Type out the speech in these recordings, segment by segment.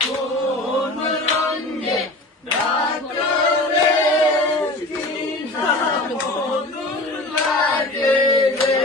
কোন রঙে ডাকরে কি না মধুর লাগে রে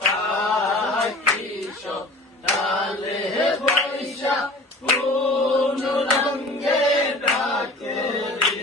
পাখি সব ডালে বৈশা কোন রঙে ডাকে রে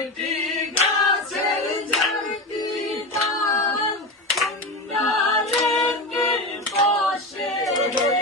একটি গাছের ঝাড়টি ডাল কোন ডালে কে বসে রে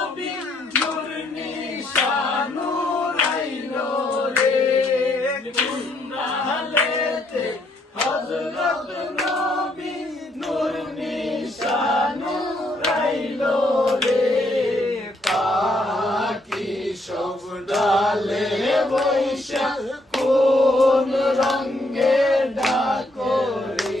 ডালে বৈশা কোন রঙে ডাকো রে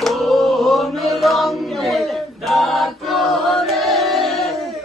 কোন রঙে ডাকো রে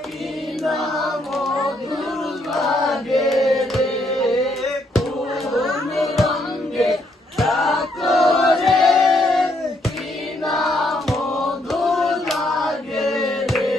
কি না মধুর লাগে রে কোন রঙে ডাকো রে কি না মধুর লাগে রে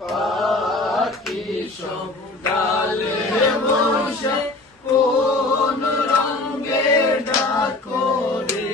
পাখি সব ডালে বসে কোন রঙে ডাকো রে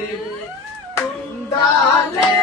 কোন ডালে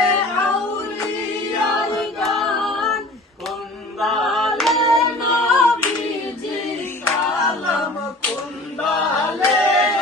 আউলিয়ার গান কোন ডালে নবীজির কালাম কোন ডালে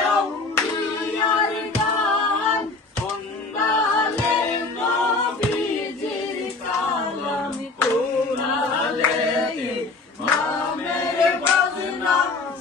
আউলিয়ার গান কোন ডালে নবীজির কালাম কোন ডালে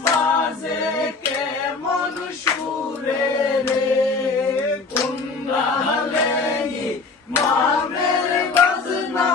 বাজে কেমন সুরে রে কোন ডালে মামের বাজনা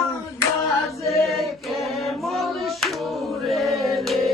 বাজে কেমন সুরে রে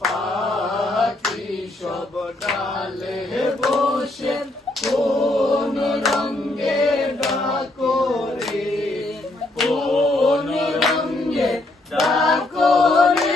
পাখি সব ডালে বসে কোন রঙে ডাকো রে কোন রঙে ডাকো রে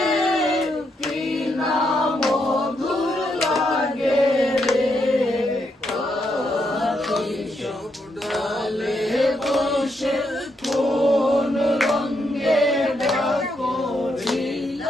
কোন রঙে ডাকো ছিল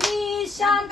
নিশান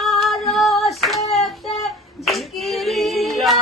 আরো সেতে জিকিরিয়া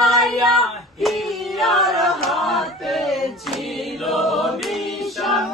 হিয়ার হাতে ছিল নিশান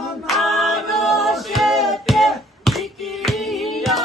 আরো সেতে জিকিরিয়া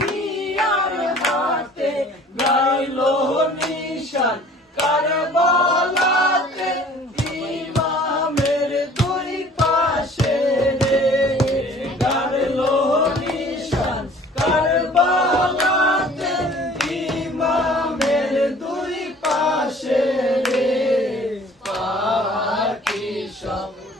হিয়ার হাতে গাইল নিশান কারবালাতে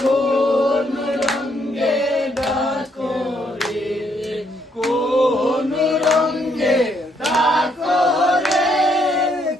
কোন রঙে ডাকো রে কোন রঙে ডাকো রে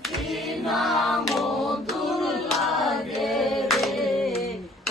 কি না মধুর লাগে রে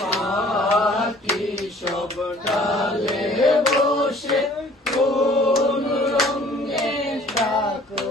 পাখি সব ডালে বসে কোন রঙে ডাকো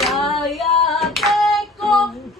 যায়া দেখো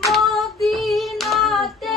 মদিনাতে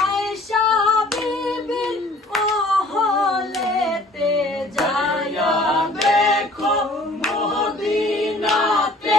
আয়েশা বিবির মহলেতে যায়া দেখো মদিনাতে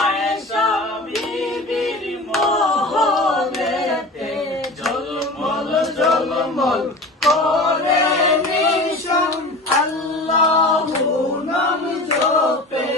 আয়েশা বিবির মহলেতে ঝলমল ঝলমল করে নিশান আল্লাহু নাম জপে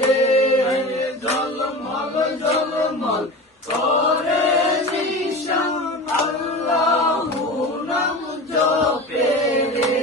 রে ঝলমল ঝলমল করে নিশান আল্লাহু নাম জপে রে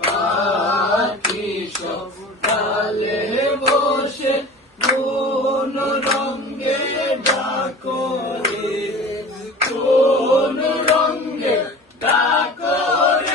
পাখি সব ডালে বসে কোন রঙে ডাকো রে কোন রঙে ডাকো রে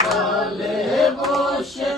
ডালে বসে